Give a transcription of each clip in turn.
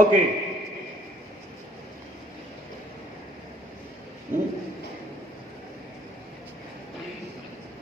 Okay.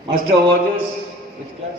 Master of Orders, which class?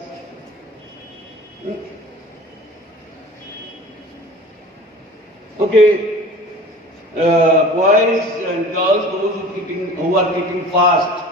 Okay. Boys and girls, those who are keeping fast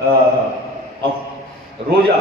of Roja,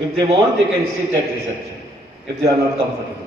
if they want, they can sit at reception, if they are not comfortable.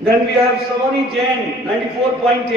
Then we have Savani Jain, 94.8.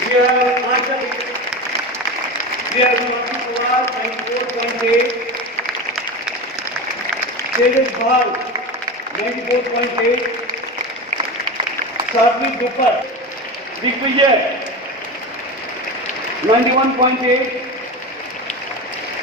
We have Anchal, we have Mati Pawar, 94.8. Tejas Bhal, 94.8. Sadhvi Dupar, Digvijay, 91.8.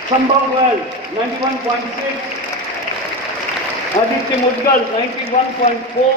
Sambhav Well, 91.6. Aditya Mudgal, 91.4.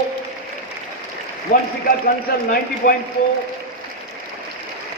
Vansika Kansal, 90.4.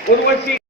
Urvashi